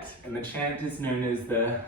chant, and the chant is known as the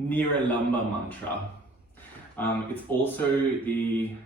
Niralamba mantra. It's also the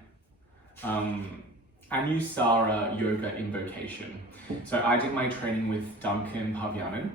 Ansura yoga invocation. So I did my training with Duncan Pavyanan,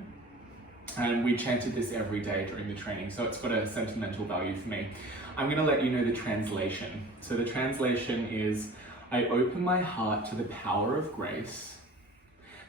and we chanted this every day during the training, so it's got a sentimental value for me. I'm going to let you know the translation. So the translation is, I open my heart to the power of grace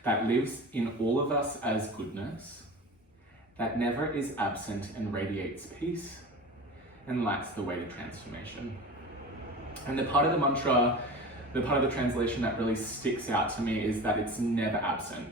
that lives in all of us as goodness, that never is absent and radiates peace, and lights the way to transformation. And the part of the mantra, the part of the translation that really sticks out to me is that it's never absent.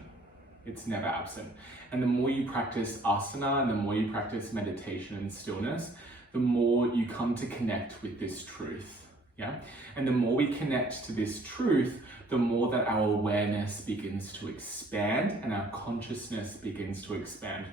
It's never absent. And the more you practice asana and the more you practice meditation and stillness, the more you come to connect with this truth. Yeah? And the more we connect to this truth, the more that our awareness begins to expand and our consciousness begins to expand.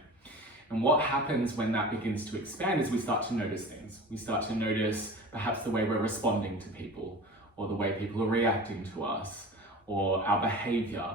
And what happens when that begins to expand is we start to notice things. We start to notice perhaps the way we're responding to people, or the way people are reacting to us, or our behavior,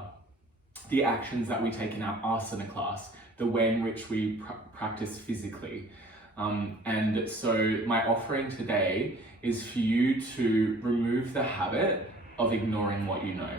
the actions that we take in our asana class, the way in which we practice physically. And so my offering today is for you to remove the habit of ignoring what you know.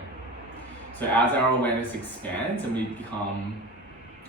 So as our awareness expands and we become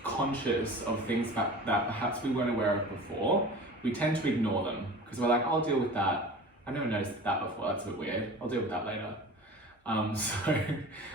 conscious of things that perhaps we weren't aware of before, we tend to ignore them because we're like, I'll deal with that. I never noticed that before, that's a bit weird. I'll deal with that later. So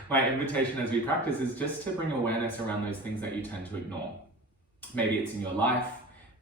my invitation as we practice is just to bring awareness around those things that you tend to ignore. Maybe it's in your life,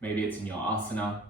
maybe it's in your asana,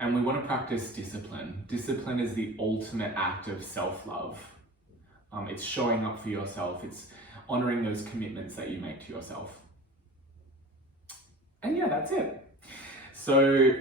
and we want to practice discipline. Discipline is the ultimate act of self-love. It's showing up for yourself, it's honoring those commitments that you make to yourself. And yeah, that's it. So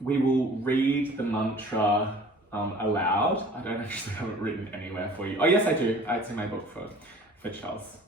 we will read the mantra aloud. I don't actually have it written anywhere for you. Oh yes, I do. It's in my book for Chels.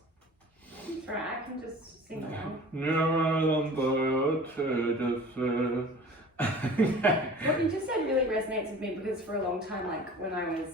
That's right, I can just sing along. What you just said really resonates with me because for a long time, like when I was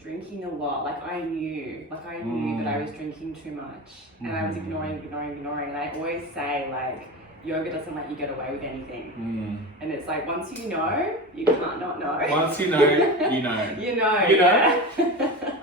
drinking a lot, like I knew that I was drinking too much and I was ignoring, and I always say like, yoga doesn't let you get away with anything. And it's like, once you know, you can't not know. Once you know, you know. You know. You know?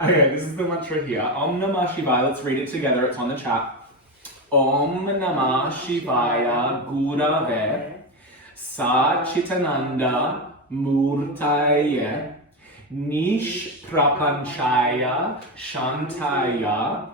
Okay, this is the mantra here. Om Namah Shivaya. Let's read it together. It's on the chat. Om Namah Shivaya Gurave Sachitananda Murtaye Nishprapanchaya Shantaya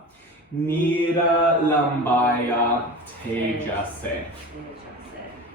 Niralambaya Tejase.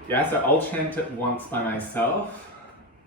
Yeah, so I'll chant it once by myself.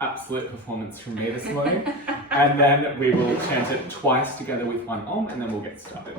Absolute performance from me this morning. And then we will chant it twice together with one Om, and then we'll get started.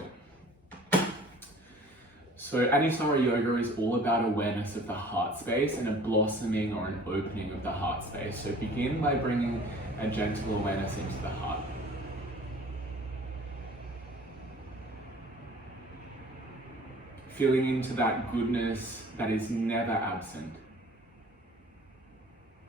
So Ansura Yoga is all about awareness of the heart space and a blossoming or an opening of the heart space. So begin by bringing a gentle awareness into the heart. Feeling into that goodness that is never absent,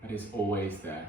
that is always there.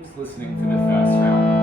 Just listening for the first round.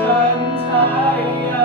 Shantaya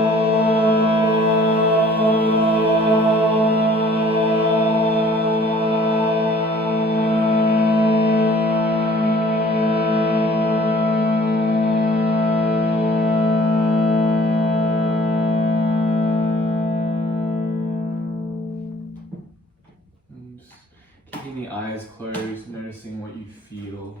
Keeping the eyes closed, noticing what you feel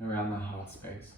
around the heart space.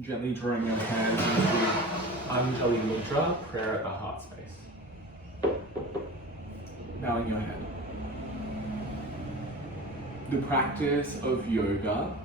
Gently drawing your hands into Anjali Mudra, prayer at the heart space. Bowing your head. The practice of yoga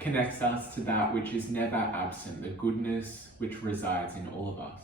connects us to that which is never absent, the goodness which resides in all of us.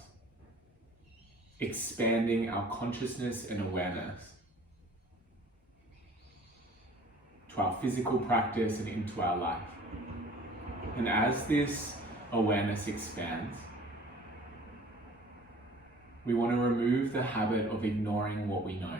Expanding our consciousness and awareness to our physical practice and into our life. And as this awareness expands, we want to remove the habit of ignoring what we know.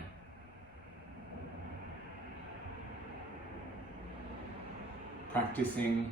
Practicing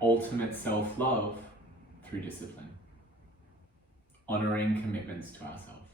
ultimate self-love through discipline. Honoring commitments to ourselves,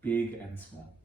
big and small.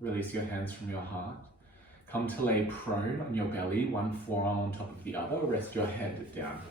Release your hands from your heart. Come to lay prone on your belly, one forearm on top of the other. Rest your head down.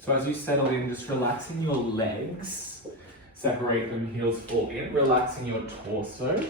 So as you settle in, just relaxing your legs. Separate them, heels fall in. Relaxing your torso.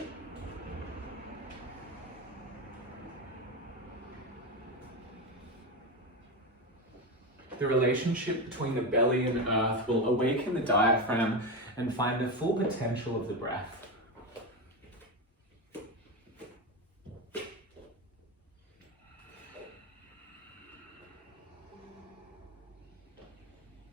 The relationship between the belly and earth will awaken the diaphragm and find the full potential of the breath.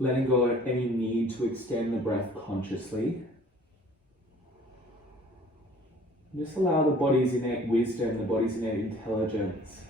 Letting go of any need to extend the breath consciously. Just allow the body's innate wisdom, the body's innate intelligence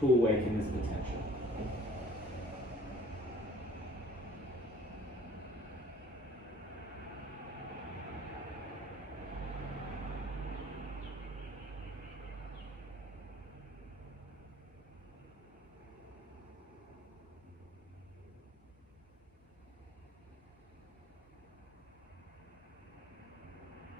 to awaken this potential.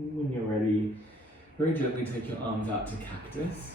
When you're ready, very gently take your arms out to cactus.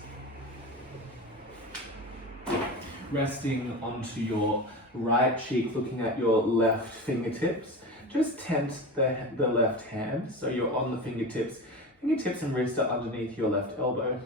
Resting onto your right cheek, looking at your left fingertips. Just tense the left hand, so you're on the fingertips. Fingertips and wrist are underneath your left elbow.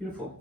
Beautiful.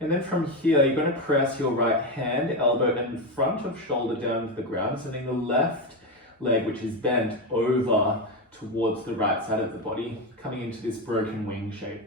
And then from here, you're going to press your right hand, elbow in front of shoulder down to the ground, sending the left leg, which is bent, over towards the right side of the body, coming into this broken wing shape.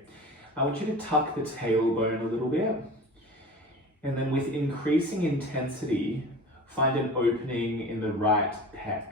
I want you to tuck the tailbone a little bit, and then with increasing intensity, find an opening in the right pec.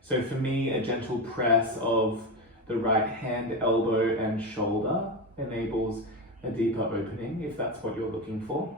So for me, a gentle press of the right hand, elbow, and shoulder enables a deeper opening, if that's what you're looking for.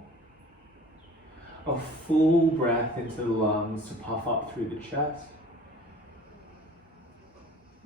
A full breath into the lungs to puff up through the chest.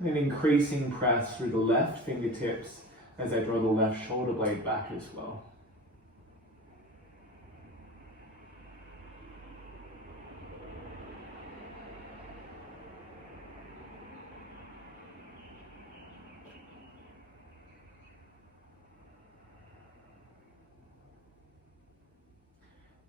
An increasing press through the left fingertips as I draw the left shoulder blade back as well.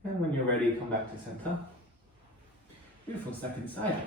And when you're ready, come back to center. Beautiful, second side.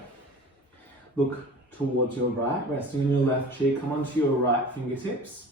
Look towards your right, resting on your left cheek, come onto your right fingertips.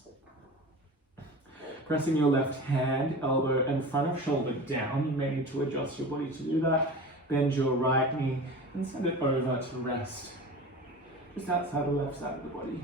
Pressing your left hand, elbow, and front of shoulder down. You may need to adjust your body to do that. Bend your right knee and send it over to rest just outside the left side of the body.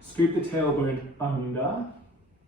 Scoop the tailbone under,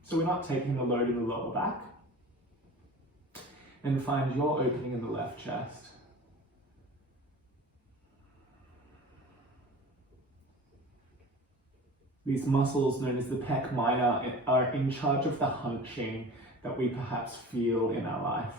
so we're not taking the load in the lower back. And find your opening in the left chest. These muscles, known as the pec minor, are in charge of the hunching that we perhaps feel in our life.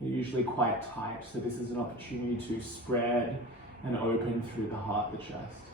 They're usually quite tight, so this is an opportunity to spread and open through the heart, the chest.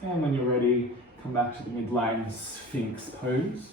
And when you're ready, come back to the midline Sphinx pose.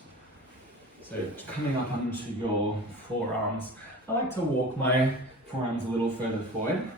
So coming up onto your forearms. I like to walk my forearms a little further forward.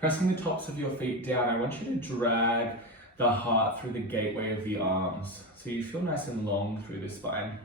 Pressing the tops of your feet down, I want you to drag the heart through the gateway of the arms. So you feel nice and long through the spine.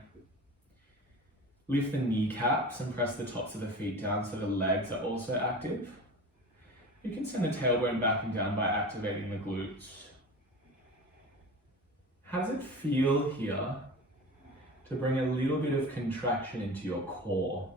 Lift the kneecaps and press the tops of the feet down so the legs are also active. You can send the tailbone back and down by activating the glutes. How does it feel here to bring a little bit of contraction into your core?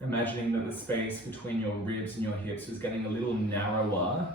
Imagining that the space between your ribs and your hips is getting a little narrower.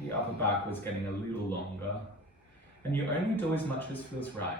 The upper back was getting a little longer. And you only do as much as feels right.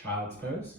Child's pose.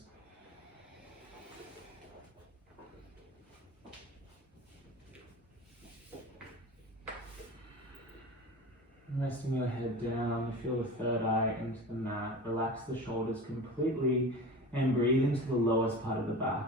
Resting your head down, feel the third eye into the mat. Relax the shoulders completely and breathe into the lowest part of the back.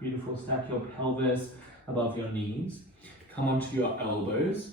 Beautiful. Stack your pelvis above your knees. Come onto your elbows.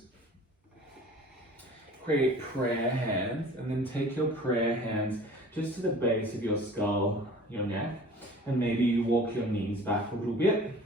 Create prayer hands, and then take your prayer hands just to the base of your skull, your neck, and maybe you walk your knees back a little bit.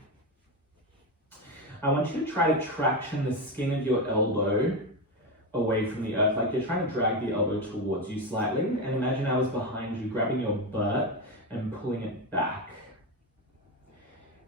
I want you to try to traction the skin of your elbow away from the earth, like you're trying to drag the elbow towards you slightly, and imagine I was behind you, grabbing your butt and pulling it back.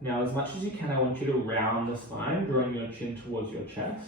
Now, as much as you can, I want you to round the spine, drawing your chin towards your chest.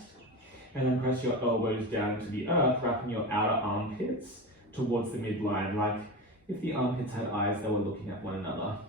And then press your elbows down into the earth, wrapping your outer armpits towards the midline, like if the armpits had eyes, they were looking at one another.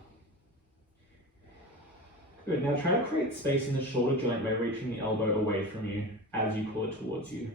Good, now try to create space in the shoulder joint by reaching the elbow away from you as you pull it towards you.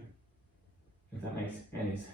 If that makes any sense.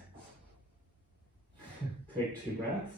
Take 2 breaths.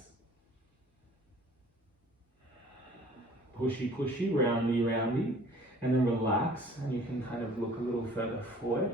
Pushy, pushy, roundy, roundy. And then relax, and you can kind of look a little further forward.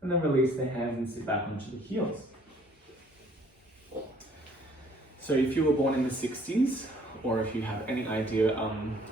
And then release the hands and sit back onto the heels. So if you were born in the 60s, or if you have any idea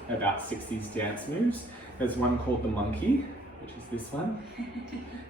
about 60s dance moves, there's one called the monkey, which is this one.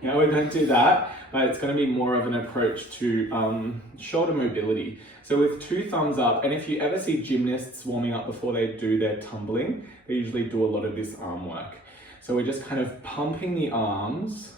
Yeah, we don't do that, but it's going to be more of an approach to shoulder mobility. So with 2 thumbs up, and if you ever see gymnasts warming up before they do their tumbling, they usually do a lot of this arm work. So we're just kind of pumping the arms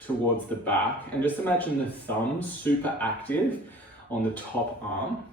towards the back, and just imagine the thumbs super active on the top arm.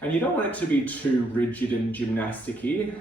And you don't want it to be too rigid and gymnastic-y.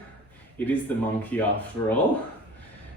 It is the monkey after all.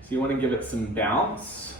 So you want to give it some bounce,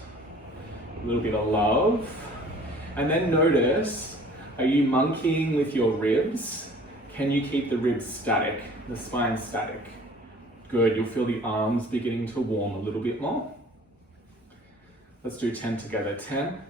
a little bit of love. And then notice, are you monkeying with your ribs? Can you keep the ribs static, the spine static? Good, you'll feel the arms beginning to warm a little bit more. Let's do 10 together. 10,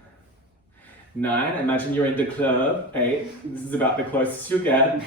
9, imagine you're in the club. 8, this is about the closest you'll get.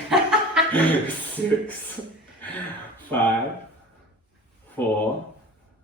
6, 5, 4,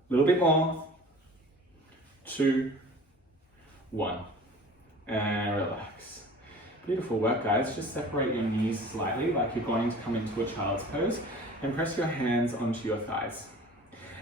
a little bit more. 2, 1, and relax. Beautiful work, guys. Just separate your knees slightly, like you're going to come into a child's pose, and press your hands onto your thighs.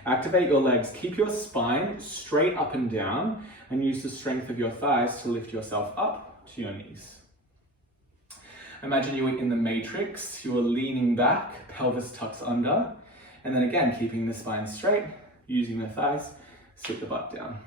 Activate your legs. Keep your spine straight up and down, and use the strength of your thighs to lift yourself up to your knees. Imagine you were in the Matrix. You are leaning back, pelvis tucks under, and then again, keeping the spine straight, using the thighs, sit the butt down.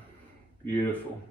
Beautiful.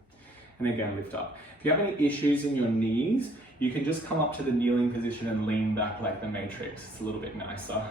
And again, lift up. If you have any issues in your knees, you can just come up to the kneeling position and lean back like the Matrix. It's a little bit nicer.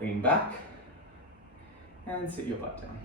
Lean back and sit your butt down.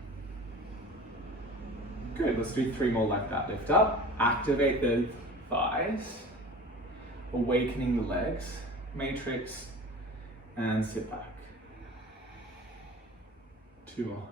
Good, let's do 3 more like that. Lift up, activate the thighs, awakening the legs, Matrix, and sit back. 2 more.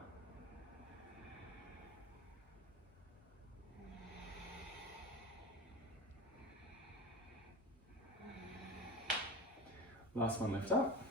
Last one, lift up.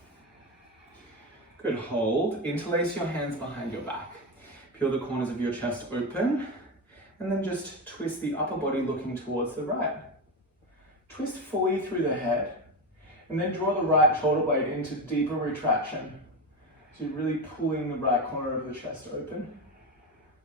Good, hold. Interlace your hands behind your back. Peel the corners of your chest open, and then just twist the upper body looking towards the right. Twist fully through the head, and then draw the right shoulder blade into deeper retraction. So you're really pulling the right corner of the chest open.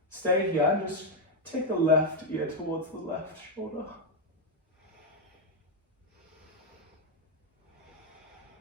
Stay here and just take the left ear towards the left shoulder.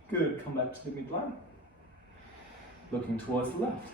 Good, come back to the midline. Looking towards the left.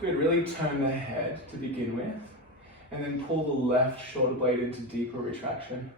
Good, really turn the head to begin with, and then pull the left shoulder blade into deeper retraction.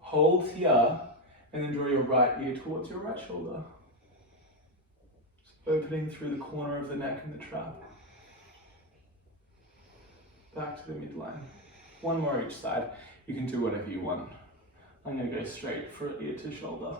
Hold here, and then draw your right ear towards your right shoulder. Just opening through the corner of the neck and the trap. Back to the midline. One more each side. You can do whatever you want. I'm going to go straight for ear to shoulder.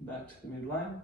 Back to the midline.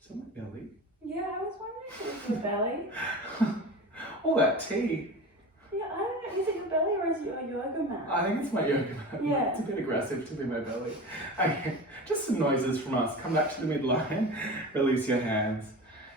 Is that my belly? Yeah, I was wondering if it was your belly. All that tea. Yeah, I don't know. Is it your belly or is it your yoga mat? I think it's my yoga mat. Yeah. It's a bit aggressive to be my belly. Okay, just some noises from us. Come back to the midline. Release your hands.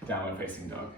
Downward facing dog.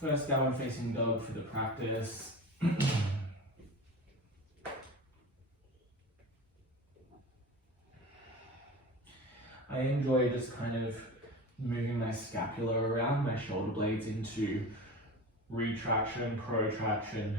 First downward facing dog for the practice. I enjoy just kind of moving my scapula around, my shoulder blades into retraction, protraction,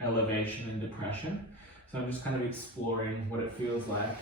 elevation and depression. So I'm just kind of exploring what it feels like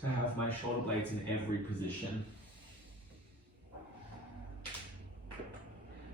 to have my shoulder blades in every position.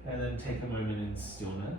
And then take a moment in stillness.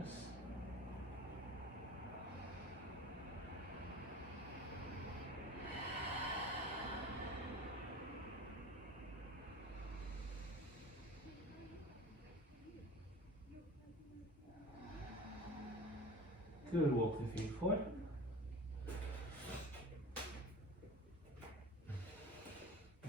Good, walk the feet forward.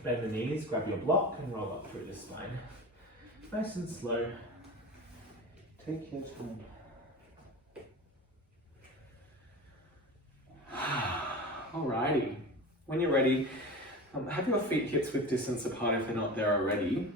Bend the knees, grab your block and roll up through the spine. Nice and slow. Take your time. Alrighty. When you're ready, have your feet hips width distance apart if they're not there already.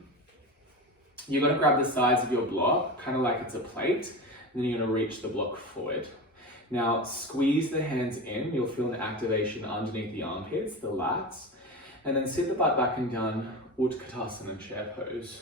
You're going to grab the sides of your block, kind of like it's a plate, and then you're going to reach the block forward. Now squeeze the hands in, you'll feel an activation underneath the armpits, the lats, and then sit the butt back and down, Utkatasana chair pose.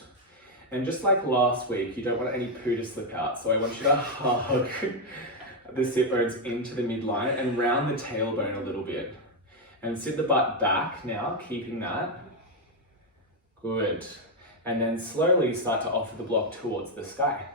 And just like last week, you don't want any poo to slip out, so I want you to hug the sit bones into the midline and round the tailbone a little bit. And sit the butt back now, keeping that. Good. And then slowly start to offer the block towards the sky.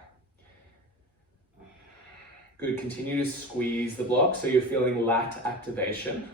Good, continue to squeeze the block so you're feeling lat activation.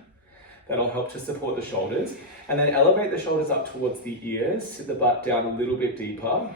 That'll help to support the shoulders. And then elevate the shoulders up towards the ears, sit the butt down a little bit deeper.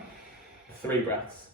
3 breaths.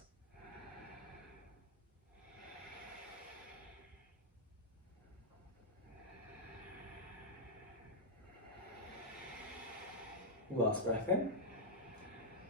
Last breath in.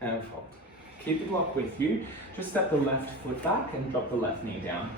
And fold. Keep the block with you. Just step the left foot back and drop the left knee down.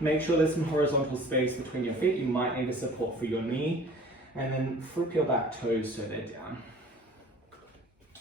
Make sure there's some horizontal space between your feet. You might need a support for your knee. And then flip your back toes so they're down.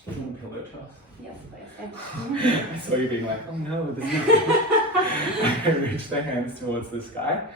Do you want a pillow, Chels? Yes, please. I saw you being like, oh no, there's nothing. Reach the hands towards the sky.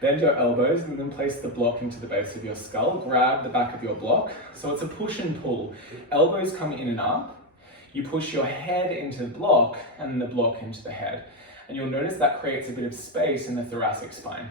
Bend your elbows and then place the block into the base of your skull. Grab the back of your block. So it's a push and pull. Elbows come in and up. You push your head into the block and the block into the head. And you'll notice that creates a bit of space in the thoracic spine.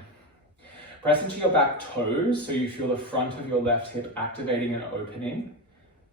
Press into your back toes so you feel the front of your left hip activating and opening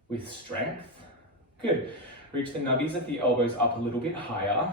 with strength. Good. Reach the nubbies of the elbows up a little bit higher.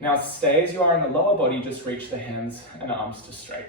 Now stay as you are in the lower body, just reach the hands and arms to straight.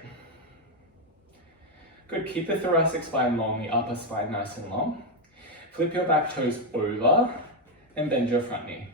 Good, keep the thoracic spine long, the upper spine nice and long. Flip your back toes over and bend your front knee.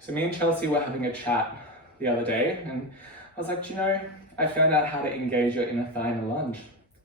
So me and Chelsea were having a chat the other day and I was like, do you know, I found out how to engage your inner thigh in a lunge.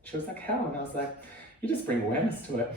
She was like, how? And I was like, you just bring awareness to it.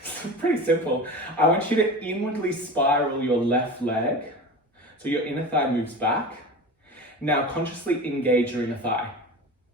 It's pretty simple. I want you to inwardly spiral your left leg. So your inner thigh moves back. Now consciously engage your inner thigh.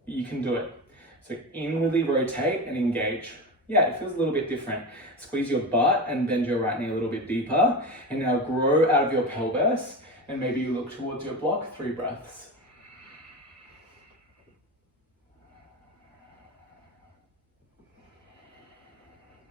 You can do it. So inwardly rotate and engage. Yeah, it feels a little bit different. Squeeze your butt and bend your right knee a little bit deeper. And now grow out of your pelvis. And maybe you look towards your block, 3 breaths.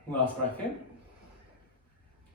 Last breath in.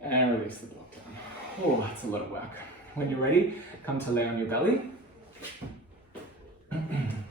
And release the block down. Oh, that's a lot of work. When you're ready, come to lay on your belly. And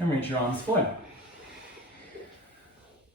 reach your arms forward.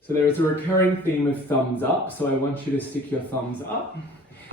So there is a recurring theme of thumbs up, so I want you to stick your thumbs up.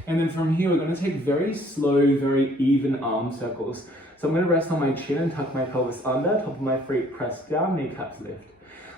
And then from here, we're going to take very slow, very even arm circles. So I'm going to rest on my chin and tuck my pelvis under, top of my feet pressed down, kneecaps lift.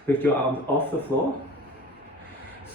Lift your arms off the floor.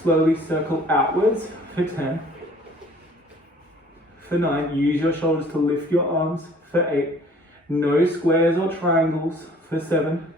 Slowly circle outwards for 10. For 9, use your shoulders to lift your arms. For 8, no squares or triangles. For 7,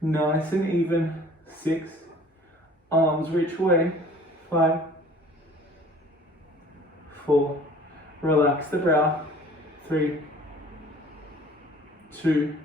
nice and even. 6, arms reach away. 5, 4, relax the brow. 3, 2,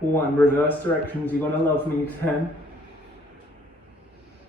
1, reverse directions, you're gonna love me. 10,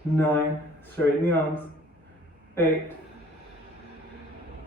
9, straighten the arms. 8,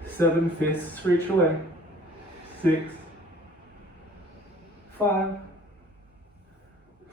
7, fists reach away. 6, 5,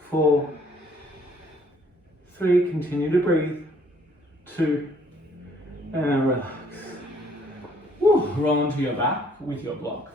4, 3, continue to breathe. 2, and relax. Woo. Roll onto your back with your block.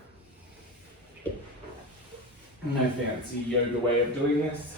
No fancy yoga way of doing this.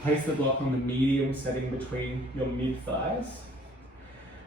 Place the block on the medium setting between your mid thighs.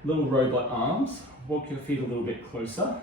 Little robot arms. Walk your feet a little bit closer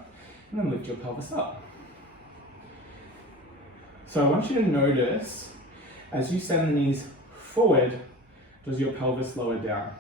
and then lift your pelvis up. So I want you to notice as you send the knees forward, does your pelvis lower down?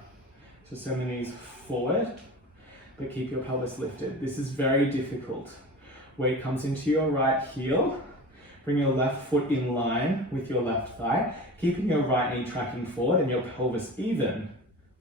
So send the knees forward, but keep your pelvis lifted. This is very difficult. Weight comes into your right heel. Bring your left foot in line with your left thigh, keeping your right knee tracking forward and your pelvis even.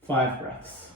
5 breaths.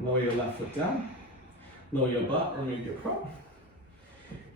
Lower your left foot down. Lower your butt, remove your prop.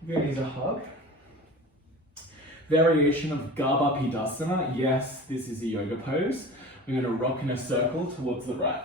Give your knees a hug. Variation of Garbhapidasana. Yes, this is a yoga pose. We're going to rock in a circle towards the right.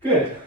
Good.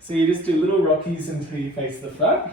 So you just do little rockies until you face the front.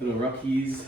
Little rockies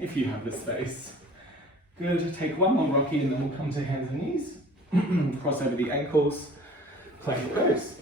if you have the space. Good, take one more rocky and then we'll come to hands and knees. Cross over the ankles, plank pose.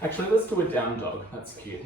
Actually, let's do a down dog, that's cute.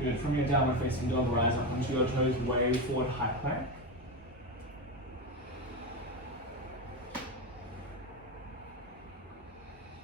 Good, from your downward facing dog, rise up onto your toes, way forward, high plank.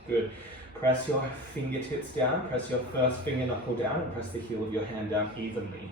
Good. Press your fingertips down, press your first finger knuckle down and press the heel of your hand down evenly.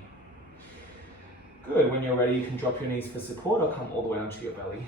Good, when you're ready you can drop your knees for support or come all the way onto your belly.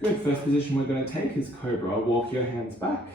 Good, first position we're going to take is Cobra. Walk your hands back,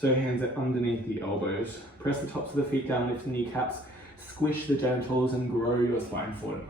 so hands are underneath the elbows. Press the tops of the feet down, lift the kneecaps, squish the genitals and grow your spine forward.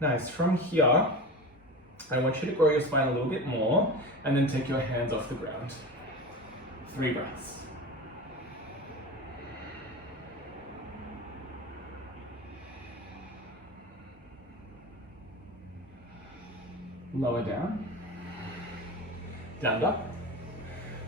Nice, from here, I want you to grow your spine a little bit more and then take your hands off the ground. 3 breaths. Lower down. Down up.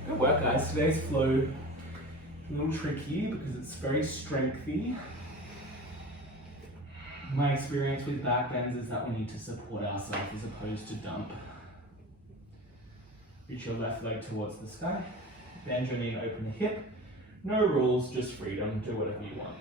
Good work, guys. Today's flow a little tricky because it's very strengthy. My experience with backbends is that we need to support ourselves as opposed to dump. Reach your left leg towards the sky. Bend your knee and open the hip. No rules, just freedom. Do whatever you want.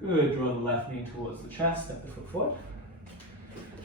Good, draw the left knee towards the chest, step the foot forward.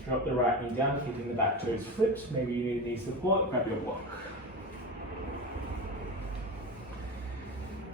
Drop the right knee down, keeping the back toes flipped. Maybe you need knee support, grab your block.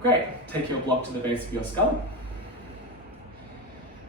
Great, take your block to the base of your skull.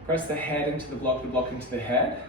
Press the head into the block into the head.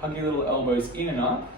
Hug your little elbows in and up.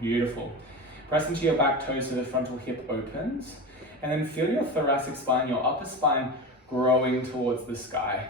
Beautiful. Press into your back toes so the frontal hip opens. And then feel your thoracic spine, your upper spine growing towards the sky.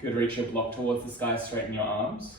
Good, reach your block towards the sky, straighten your arms.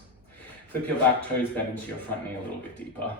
Flip your back toes, bend into your front knee a little bit deeper.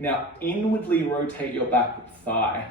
Now, inwardly rotate your back thigh.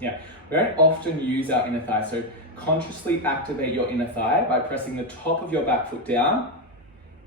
Yeah, we don't often use our inner thigh, so consciously activate your inner thigh by pressing the top of your back foot down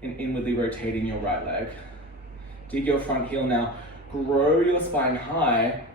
and inwardly rotating your right leg. Dig your front heel now, grow your spine high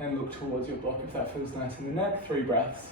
and look towards your block if that feels nice in the neck. 3 breaths.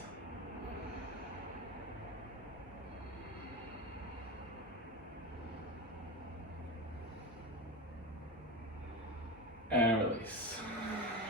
And release.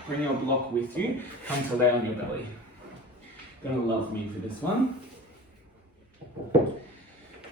Bring your block with you, come to lay on your belly. You're gonna love me for this one.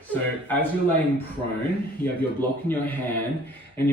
So as you're laying prone, you have your block in your hand and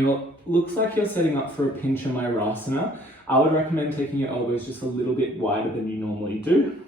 looks like you're setting up for a Pincha Mayurasana. I would recommend taking your elbows just a little bit wider than you normally do.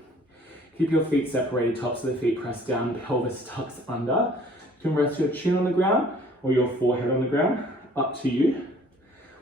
Keep your feet separated, tops of the feet pressed down, pelvis tucks under. You can rest your chin on the ground or your forehead on the ground, up to you.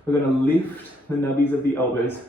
We're going to lift the nubbies of the elbows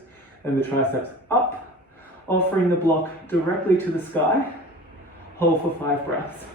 and the triceps up, offering the block directly to the sky. Hold for 5 breaths.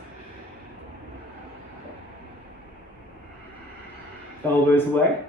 Elbows away,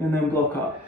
and then block up.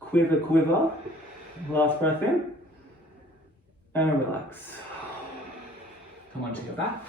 Quiver, quiver. Last breath in, and relax. Come onto your back.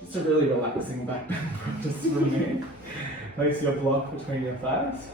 Just a really relaxing back bend practice for me. Place your block between your thighs.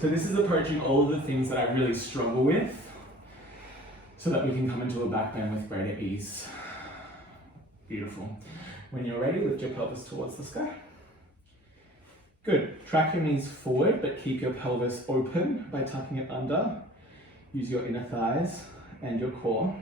So this is approaching all of the things that I really struggle with so that we can come into a back bend with greater ease. Beautiful. When you're ready, lift your pelvis towards the sky. Good. Track your knees forward, but keep your pelvis open by tucking it under. Use your inner thighs and your core.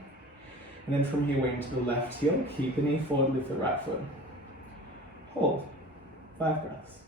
And then from here, wing to the left heel. Keep the knee forward, lift the right foot. Hold. 5 breaths.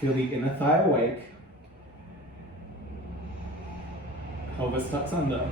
Feel the inner thigh awake. Pelvis tucks under.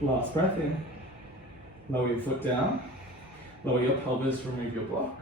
Last breath in. Lower your foot down. Lower your pelvis, remove your block.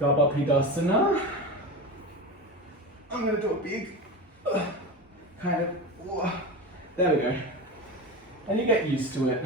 Garbhapidasana. I'm going to do a big kind of, there we go. And you get used to it.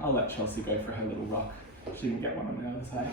I'll let Chelsea go for her little rock. She can get one on the other side.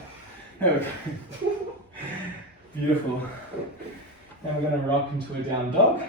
There we go. Beautiful. Now we're going to rock into a down dog.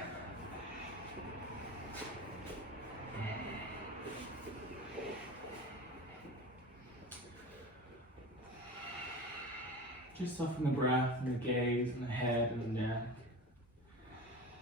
Just soften the breath and the gaze and the head and the neck.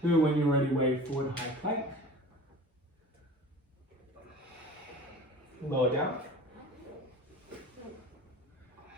Then when you're ready, wave forward, high plank. Lower down.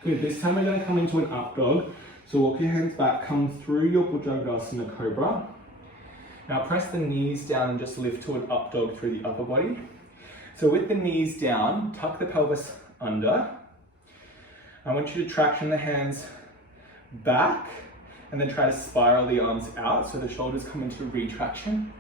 Good, this time we're going to come into an up dog. So walk your hands back, come through your Bhujangasana Cobra. Now press the knees down and just lift to an up dog through the upper body. So with the knees down, tuck the pelvis under. I want you to traction the hands back and then try to spiral the arms out so the shoulders come into retraction.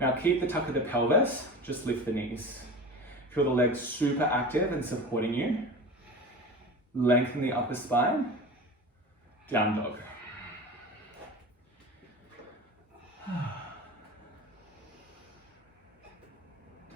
Now keep the tuck of the pelvis, just lift the knees. Feel the legs super active and supporting you. Lengthen the upper spine. Down dog.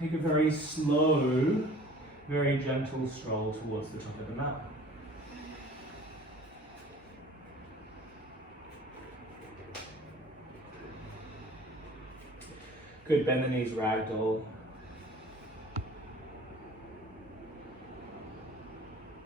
Take a very slow, very gentle stroll towards the top of the mat. Good, bend the knees, ragdoll.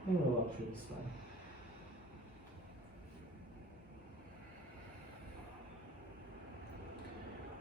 And roll up through the spine.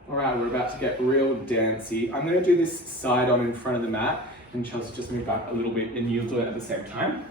All right, we're about to get real dancey. I'm gonna do this side on in front of the mat, and Chelsea just move back a little bit, and you'll do it at the same time.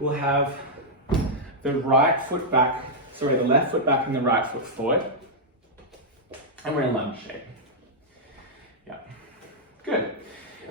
We'll have the left foot back and the right foot forward. And we're in lunge shape. Yeah, good.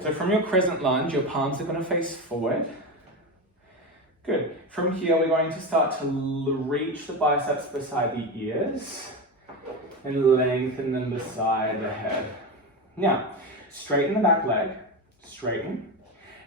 So from your crescent lunge, your palms are gonna face forward. Good. From here, we're going to start to reach the biceps beside the ears and lengthen them beside the head. Now, straighten the back leg, straighten.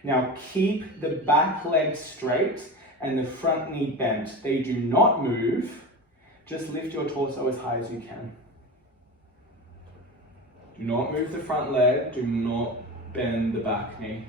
Now keep the back leg straight and the front knee bent. They do not move. Just lift your torso as high as you can. Do not move the front leg, do not bend the back knee.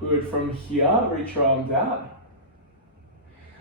Good, from here, reach your arms out.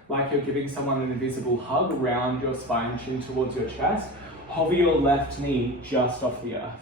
Like you're giving someone an invisible hug, round your spine, chin towards your chest. Hover your left knee just off the earth.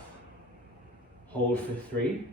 Hold for 3.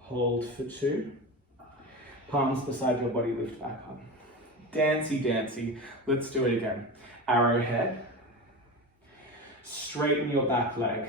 Hold for 2. Palms beside your body, lift back up. Dancey, dancey. Let's do it again. Arrowhead. Straighten your back leg.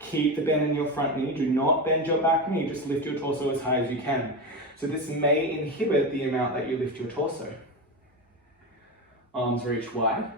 Keep the bend in your front knee. Do not bend your back knee. Just lift your torso as high as you can. So this may inhibit the amount that you lift your torso. Arms reach wide.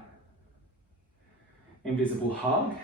Invisible hug.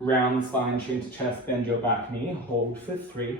Round the spine, chin to chest, bend your back knee. Hold for 3.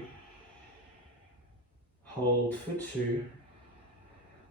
Hold for 2.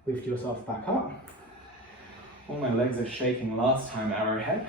Lift yourself back up. All my legs are shaking last time, arrowhead.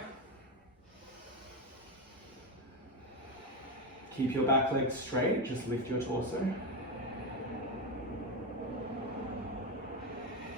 Keep your back leg straight, just lift your torso.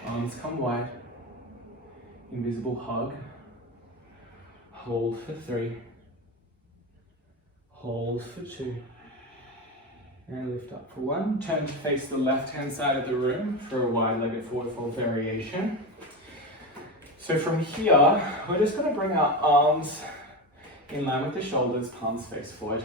Arms come wide. Invisible hug. Hold for 3. Hold for 2. And lift up for 1. Turn to face the left-hand side of the room for a wide-legged forward fold variation. So from here, we're just going to bring our arms in line with the shoulders, palms face forward.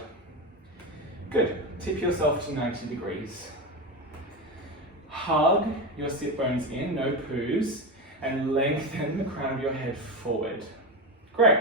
Good. Tip yourself to 90 degrees. Hug your sit bones in, no poos, and lengthen the crown of your head forward. Great.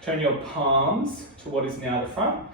Turn your palms to what is now the front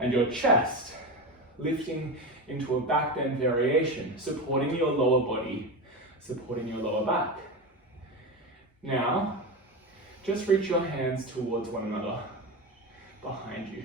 and your chest, lifting into a back bend variation, supporting your lower body, supporting your lower back. Now, just reach your hands towards one another, behind you.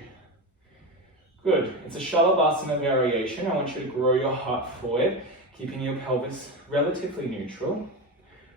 Good. It's a Shalabhasana variation. I want you to grow your heart forward, keeping your pelvis relatively neutral.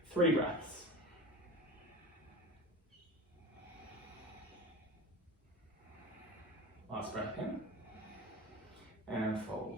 3 breaths. Last breath in. And fold.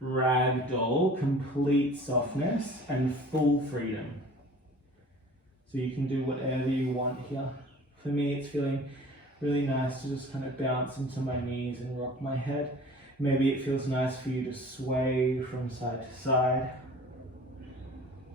Ragdoll, complete softness and full freedom. So you can do whatever you want here. For me, it's feeling really nice to just kind of bounce into my knees and rock my head. Maybe it feels nice for you to sway from side to side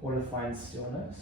or to find stillness.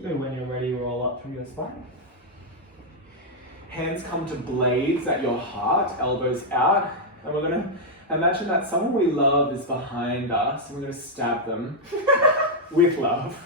Good, when you're ready, roll up through your spine. Hands come to blades at your heart, elbows out. And we're gonna imagine that someone we love is behind us, and we're gonna stab them with love,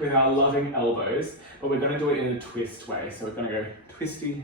with our loving elbows, but we're gonna do it in a twist way. So we're gonna go twisty,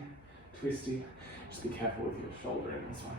twisty. Just be careful with your shoulder in this one.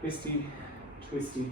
Twisty, twisty.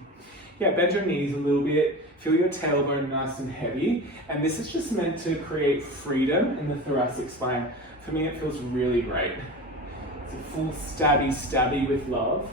Yeah, bend your knees a little bit. Feel your tailbone nice and heavy. And this is just meant to create freedom in the thoracic spine. For me, it feels really great. It's a full stabby with love.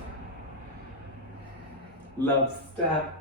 Love stab.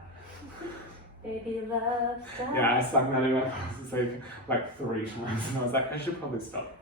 Baby love stab. Yeah, I sang that in my class like 3 times and I was like, I should probably stop.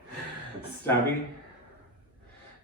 Stabby.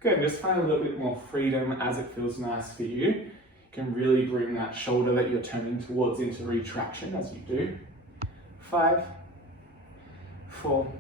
Good, just find a little bit more freedom as it feels nice for you. You can really bring that shoulder that you're turning towards into retraction as you do. 5, 4,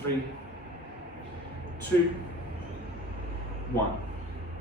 3, 2, 1.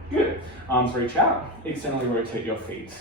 Good. Arms reach out. Externally rotate your feet.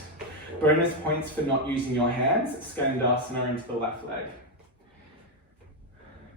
Bonus points for not using your hands. Skandasana into the left leg.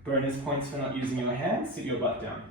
Bonus points for not using your hands. Sit your butt down.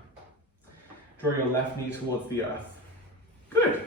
Draw your left knee towards the earth. Good.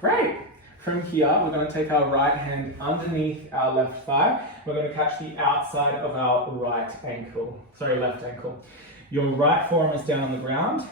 Great. From here, we're going to take our right hand underneath our left thigh. We're going to catch the outside of our left ankle. Your right forearm is down on the ground.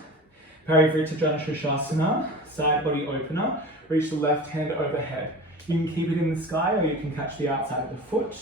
Parivrtta Janshashasana, side body opener. Reach the left hand overhead. You can keep it in the sky or you can catch the outside of the foot.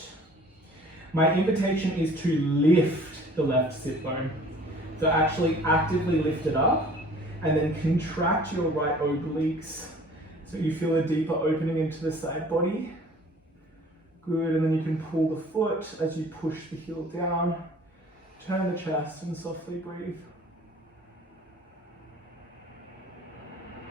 My invitation is to lift the left sit bone. So actually actively lift it up and then contract your right obliques. So you feel a deeper opening into the side body. Good, and then you can pull the foot as you push the heel down. Turn the chest and softly breathe.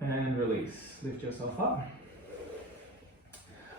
And release. Lift yourself up.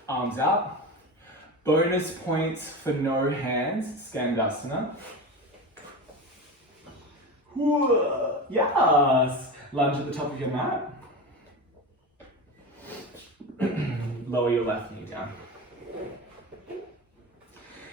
Arms out. Bonus points for no hands. Skandasana. Yes. Lunge at the top of your mat. Lower your left knee down.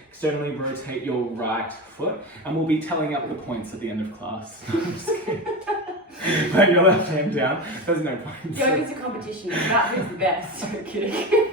Externally rotate your right foot, and we'll be telling up the points at the end of class. I'm just kidding. Put your left hand down. There's no points. Yoga's a competition. That who's the best. I'm kidding.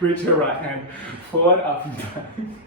Reach your right hand forward, up and down.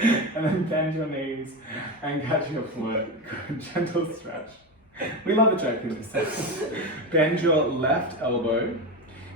And then bend your knees and catch your foot. Gentle stretch. We love a joke in this session. Bend your left elbow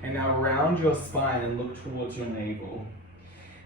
and now round your spine and look towards your navel.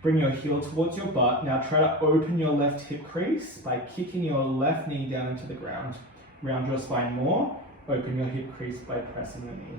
Bring your heel towards your butt. Now try to open your left hip crease by kicking your left knee down into the ground. Round your spine more. Open your hip crease by pressing the knee.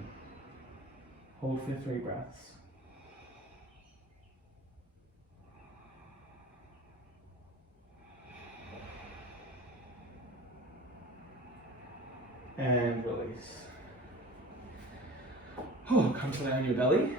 Hold for 3 breaths. And release. Oh, come to lay on your belly.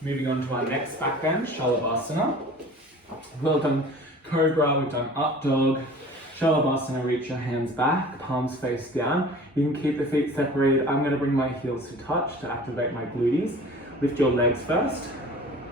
Moving on to our next back bend, Shalabhasana. Well done, Cobra, we've done up dog. Shalabhasana, reach your hands back, palms face down. You can keep the feet separated. I'm going to bring my heels to touch to activate my glutes. Lift your legs first.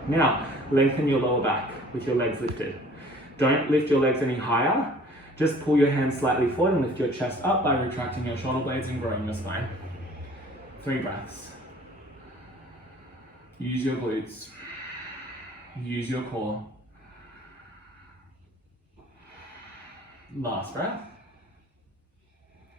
Now, lengthen your lower back with your legs lifted. Don't lift your legs any higher. Just pull your hands slightly forward and lift your chest up by retracting your shoulder blades and growing your spine. 3 breaths. Use your glutes. Use your core. Last breath.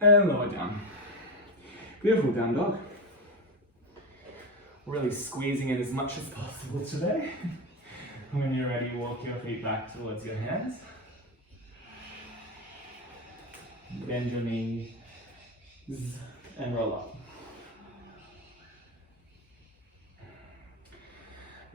And lower down. Beautiful, down dog. Really squeezing it as much as possible today. When you're ready, walk your feet back towards your hands. Bend your knees and roll up.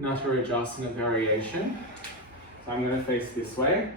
Natarajasana variation. So I'm going to face this way.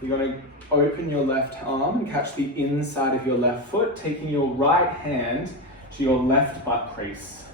You're going to open your left arm and catch the inside of your left foot, taking your right hand to your left butt crease.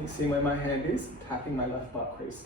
You see where my hand is? Tapping my left butt crease.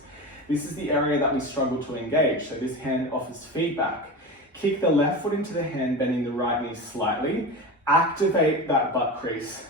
This is the area that we struggle to engage, so this hand offers feedback. Kick the left foot into the hand, bending the right knee slightly. Activate that butt crease.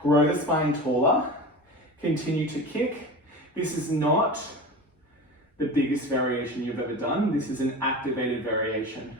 Grow the spine taller. Continue to kick. This is not the biggest variation you've ever done. This is an activated variation.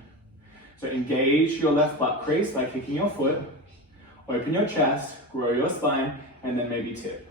So engage your left butt crease by kicking your foot. Open your chest, grow your spine, and then maybe tip.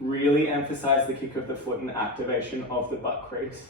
Really emphasize the kick of the foot and the activation of the butt crease.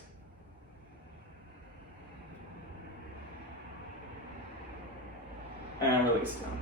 And release down.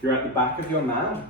You're at the back of your mat.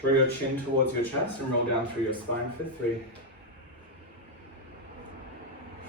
Draw your chin towards your chest and roll down through your spine for 3.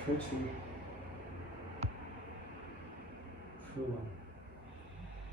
For 2. For 1.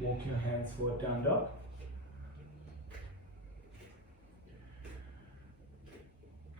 Walk your hands forward, down dog.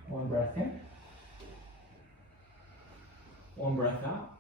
One breath in. One breath out.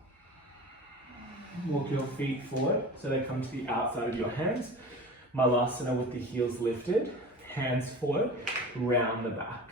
Walk your feet forward so they come to the outside of your hands. Malasana with the heels lifted. Hands forward, round the back.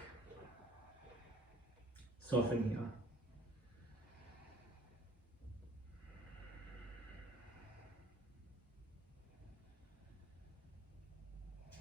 Soften here.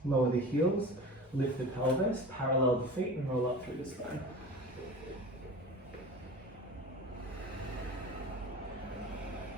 Lower the heels, lift the pelvis, parallel the feet and roll up through the spine.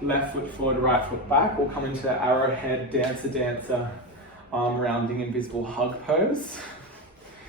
Left foot forward, right foot back. We'll come into arrowhead, dancer, dancer, arm rounding, invisible hug pose.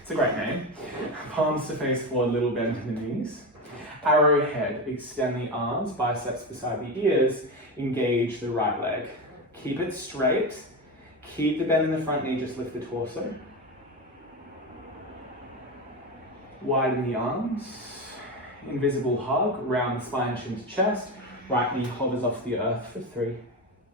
It's a great name. Palms to face forward, little bend in the knees. Arrowhead, extend the arms, biceps beside the ears, engage the right leg. Keep it straight. Keep the bend in the front knee, just lift the torso. Widen the arms. Invisible hug, round the spine, chin to chest. Right knee hovers off the earth for 3.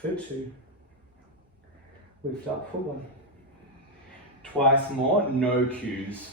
For 2. Lift up for 1. Twice more, no cues.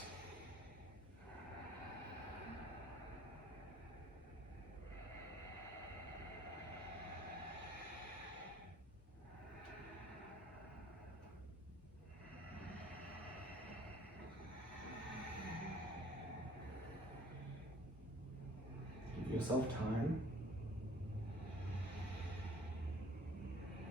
Give yourself time.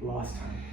Last time.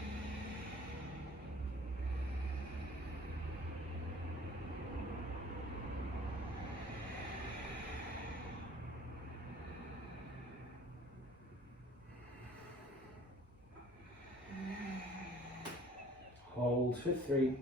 Hold for 3.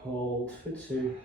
Hold for 2.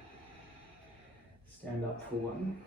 Stand up for 1.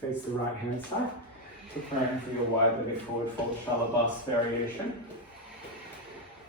Face the right hand side. Preparing for your wide legged forward fold, shallow bust variation.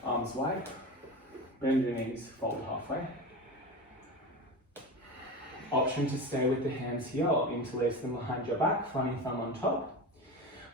Arms wide. Bend your knees, fold halfway. Option to stay with the hands here or interlace them behind your back, funny thumb on top.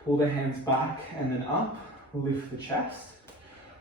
Pull the hands back and then up. Lift the chest.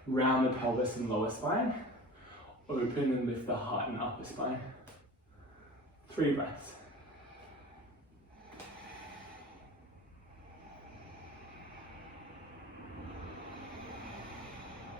Round the pelvis and lower spine. Open and lift the heart and upper spine. 3 breaths.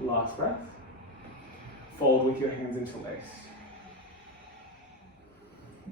Last breath. Fold with your hands interlaced.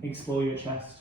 Explore your chest.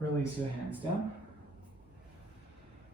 Release your hands down.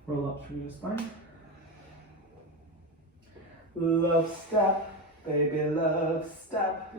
Roll up through your spine. Love step, baby, love step.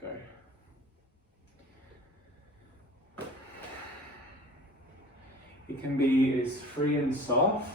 Go. It can be as free and soft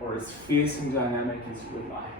or as fierce and dynamic as you would like.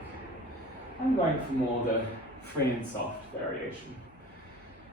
I'm going for more the free and soft variation.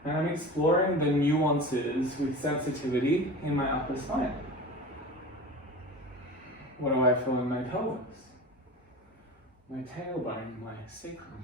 And I'm exploring the nuances with sensitivity in my upper spine. What do I feel in my pelvis? My tailbone, my sacrum.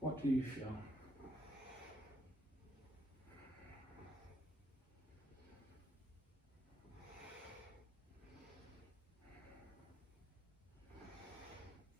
What do you feel?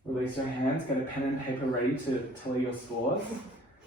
Release your hands, get a pen and paper ready to tally your scores.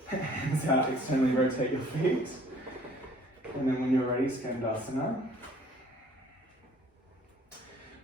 Hands out, externally rotate your feet. And then when you're ready, Skandasana.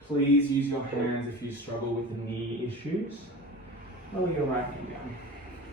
Please use your hands if you struggle with the knee issues. Lower your right knee down.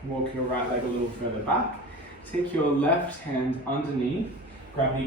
Walk your right leg a little further back. Take your left hand underneath. Grab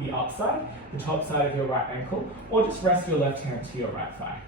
the upside, the top side of your right ankle, or just rest your left hand to your right thigh.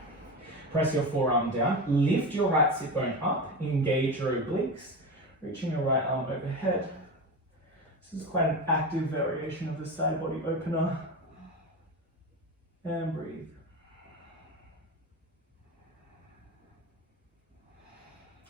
Press your forearm down. Lift your right sit bone up. Engage your obliques. Reaching your right arm overhead. This is quite an active variation of the side body opener. And breathe.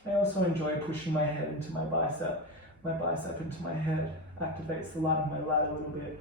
I also enjoy pushing my head into my bicep into my head. Activates the line of my lat a little bit.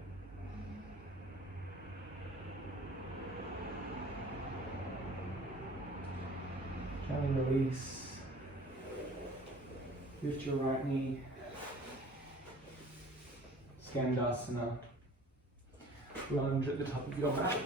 Gently release. Lift your right knee. Skandasana. Lunge at the top of your mat.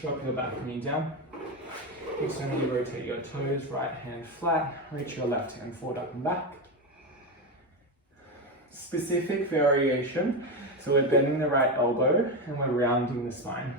Drop your back knee down. Externally rotate your toes, right hand flat, reach your left hand forward, up and back. Specific variation, so we're bending the right elbow and we're rounding the spine.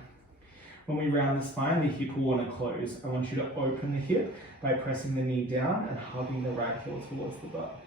When we round the spine, the hip will want to close. I want you to open the hip by pressing the knee down and hugging the right heel towards the butt.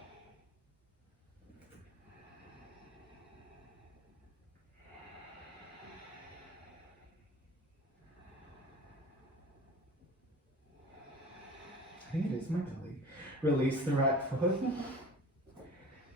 I think it is my belly. Release the right foot.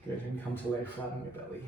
Good, and come to lay flat on your belly.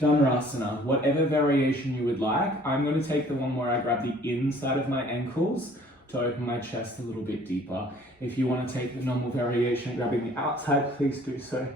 Dhanurasana, whatever variation you would like. I'm going to take the one where I grab the inside of my ankles to open my chest a little bit deeper. If you want to take the normal variation, grabbing the outside, please do so.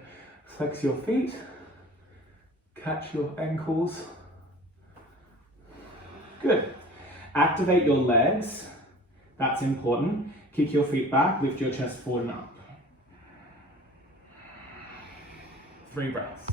Flex your feet, catch your ankles. Good. Activate your legs. That's important. Kick your feet back, lift your chest forward and up. 3 breaths.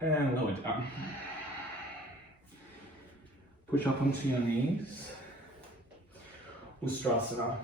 And lower down. Push up onto your knees. Ustrasana.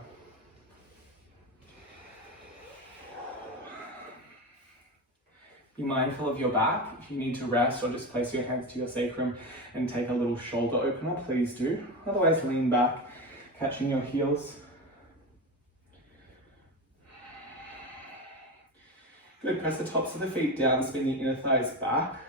Be mindful of your back. If you need to rest or just place your hands to your sacrum and take a little shoulder opener, please do. Otherwise, lean back, catching your heels. Good, press the tops of the feet down, spin the inner thighs back.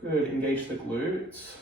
Good, engage the glutes.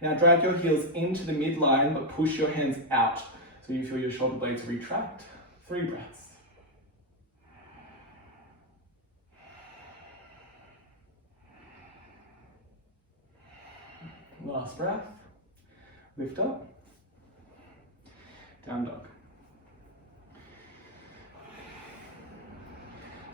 Now drag your heels into the midline, but push your hands out so you feel your shoulder blades retract. 3 breaths. Last breath. Lift up. Down dog.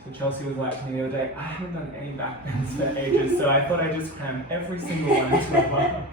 So Chelsea was like to me the other day, I haven't done any back bends for ages, so I thought I'd just cram every single one into a box.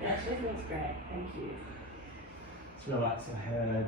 Yeah, she looks great. Thank you. Just relax your head.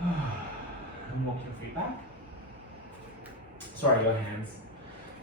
And walk your feet back. Sorry, your hands.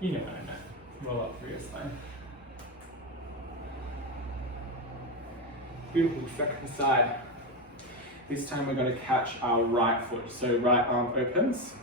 You know what I meant. Roll up through your spine. Beautiful, second side. This time we're going to catch our right foot. So right arm opens.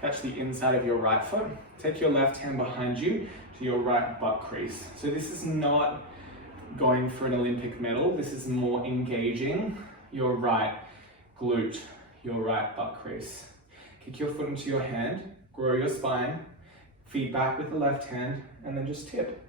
Catch the inside of your right foot. Take your left hand behind you to your right butt crease. So this is not going for an Olympic medal. This is more engaging your right glute, your right butt crease. Kick your foot into your hand, grow your spine, feed back with the left hand, and then just tip.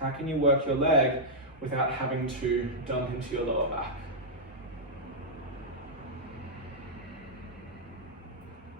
How can you work your leg without having to dump into your lower back?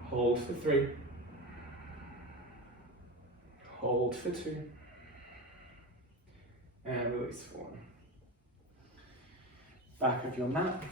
Hold for 3. Hold for 2. And release for 1. Back of your mat.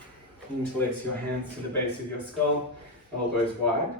Interlace your hands to the base of your skull, elbows wide.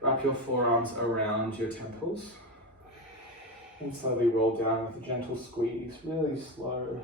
Wrap your forearms around your temples. And slowly roll down with a gentle squeeze, really slow.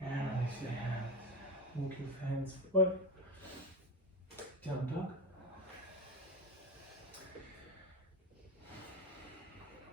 Release your hands. Walk your hands forward. Down dog.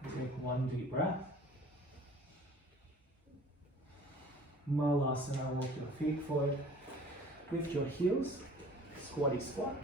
Take 1 deep breath. Malasana, walk your feet forward. Lift your heels. Squatty squat.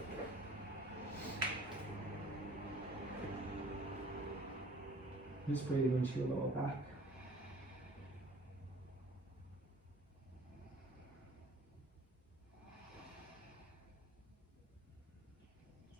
Just breathing into your lower back.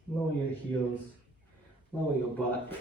Lower your heels, lower your butt.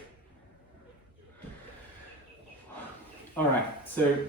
All right, so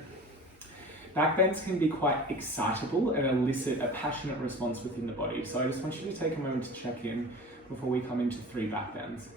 back bends can be quite excitable and elicit a passionate response within the body. So I just want you to take a moment to check in before we come into 3 back bends.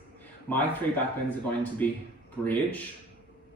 My 3 back bends are going to be bridge,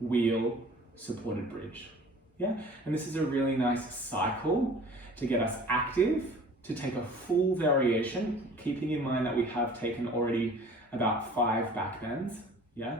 wheel, supported bridge. Yeah, and this is a really nice cycle to get us active, to take a full variation, keeping in mind that we have taken already about 5 backbends, yeah?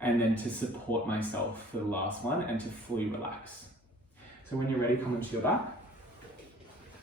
And then to support myself for the last one and to fully relax. So when you're ready, come into your back.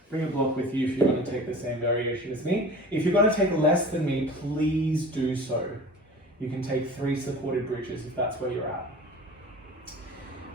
Bring a block with you if you're going to take the same variation as me. If you're going to take less than me, please do so. You can take 3 supported bridges if that's where you're at.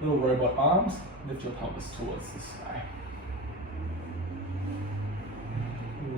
Little robot arms, lift your pelvis towards the sky.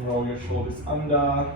Roll your shoulders under.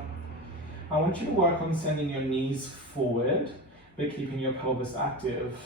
I want you to work on sending your knees forward, but keeping your pelvis active.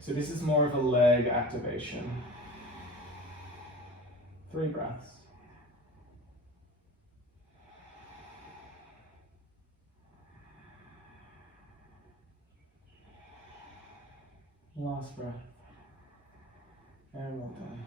So this is more of a leg activation. 3 breaths. Last breath. And well done.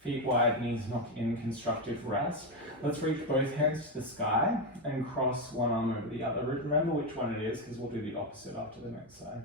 Feet wide, knees knock in, constructive rest. Let's reach both hands to the sky and cross one arm over the other. Remember which one it is, because we'll do the opposite after the next side.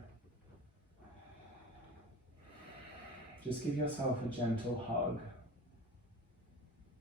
Just give yourself a gentle hug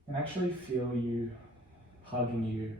and actually feel you hugging you.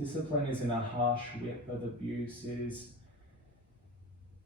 Discipline isn't a harsh whip of abuse, it is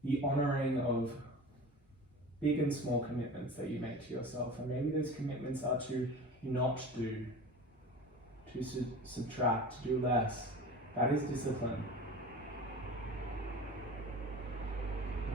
the honouring of big and small commitments that you make to yourself. And maybe those commitments are to not do, to subtract, to do less. That is discipline.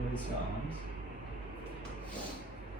Release your arms.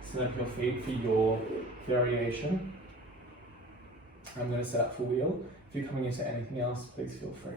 Set up your feet for your variation. I'm going to set up for wheel. If you're coming into anything else, please feel free.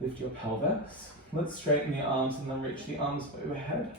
Lift your pelvis. Let's straighten the arms and then reach the arms overhead.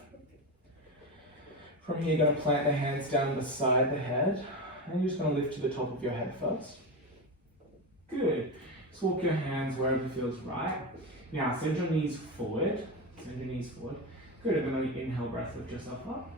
From here, you're going to plant the hands down beside the head. And you're just going to lift to the top of your head first. Good. Just walk your hands wherever feels right. Now, send your knees forward. Send your knees forward. Good. And then when you inhale, breath, lift yourself up.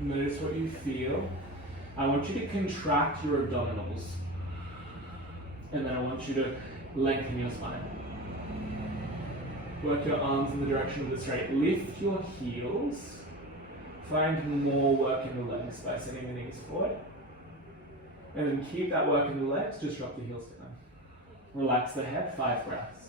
Notice what you feel. I want you to contract your abdominals. And then I want you to lengthen your spine. Work your arms in the direction of the straight. Lift your heels. Find more work in the legs by sending the knees forward. And then keep that work in the legs, just drop the heels down. Relax the head, 5 breaths.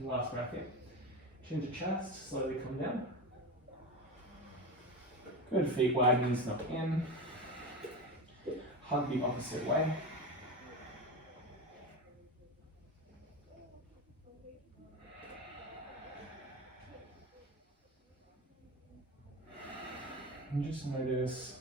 Last breath in. Chin to chest, slowly come down. Good, feet wide, knees knock in. Hug the opposite way. And just notice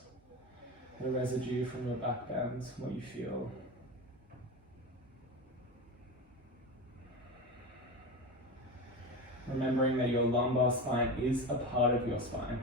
the residue from your back bends, what you feel. Remembering that your lumbar spine is a part of your spine.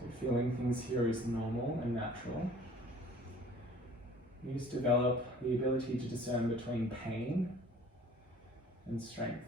So feeling things here is normal and natural. You just develop the ability to discern between pain and strength.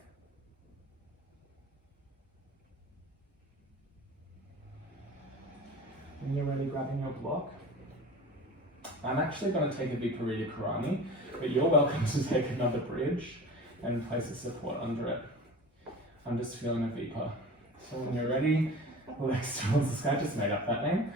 When you're ready, grabbing your block. I'm actually going to take a Viparita Karani, but you're welcome to take another bridge and place a support under it. I'm just feeling a Vipa. So when you're ready, legs towards the sky, just made up that name.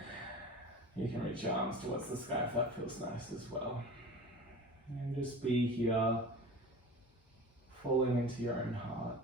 You can reach your arms towards the sky if that feels nice as well. And just be here, falling into your own heart.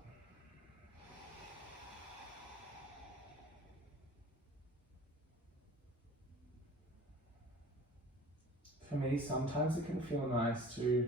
For me, sometimes it can feel nice to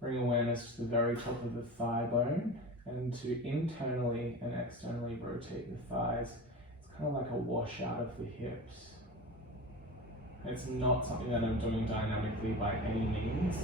bring awareness to the very top of the thigh bone and to internally and externally rotate the thighs. It's kind of like a wash out of the hips. It's not something that I'm doing dynamically by any means.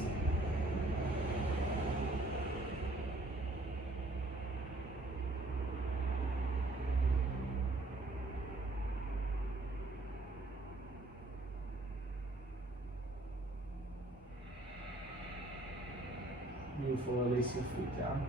Beautiful. Release your feet down.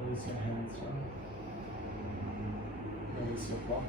Release your hands down. Release your block.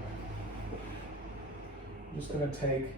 I'm just going to take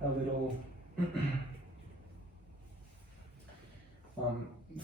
a little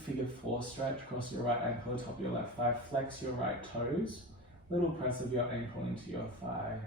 figure 4 stretch across your right ankle, top of your left thigh. Flex your right toes. Little press of your ankle into your thigh.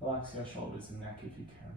Relax your shoulders and neck if you can.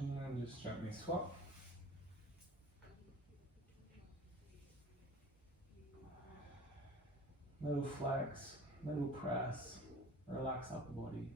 And then just gently swap. Little flex, little press, relax upper body.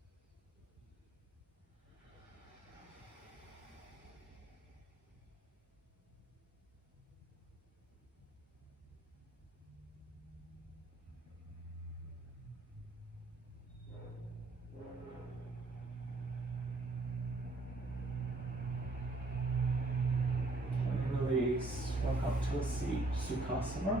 Release, walk up to a seat, Sukhasana.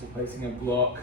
So placing a block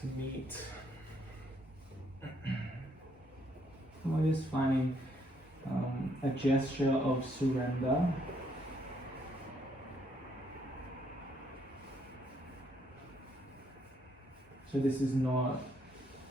to meet. We're just finding a gesture of surrender. So this is not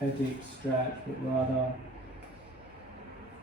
a deep stretch, but rather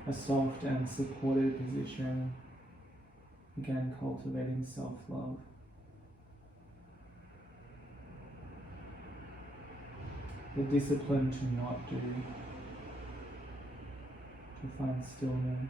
a soft and supported position. Again, cultivating self-love. The discipline to not do, to find stillness.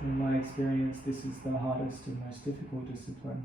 In my experience, this is the hardest and most difficult discipline,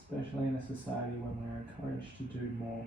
especially in a society when we're encouraged to do more.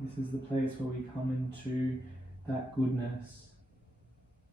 This is the place where we come into that goodness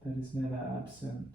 that is never absent.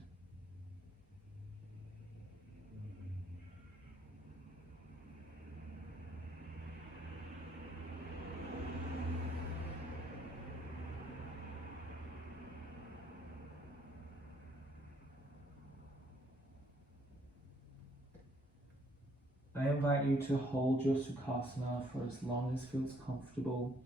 I invite you to hold your Sukhasana for as long as feels comfortable.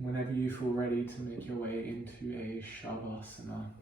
Whenever you feel ready to make your way into a Shavasana.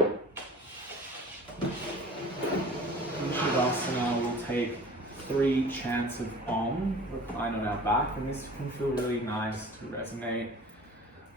In Shavasana, we'll take 3 chants of Om, recline on our back, and this can feel really nice to resonate.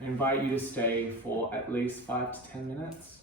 I invite you to stay for at least 5 to 10 minutes.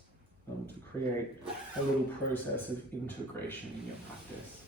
To create a little process of integration in your practice.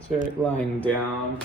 So lying down,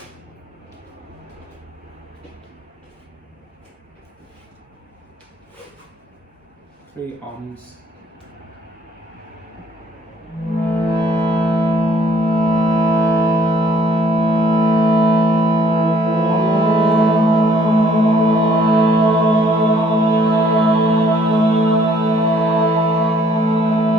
three Oms.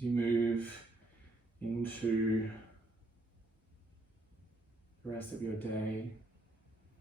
As you move into the rest of your day,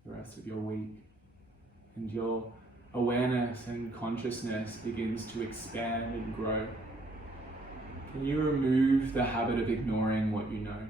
the rest of your week, and your awareness and consciousness begins to expand and grow, can you remove the habit of ignoring what you know?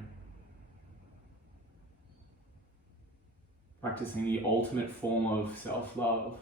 Practicing the ultimate form of self-love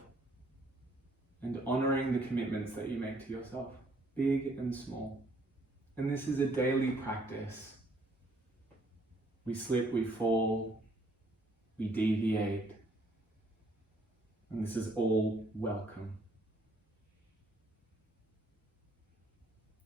and honoring the commitments that you make to yourself, big and small. And this is a daily practice. We slip, we fall, we deviate, and this is all welcome.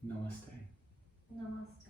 Namaste. Namaste.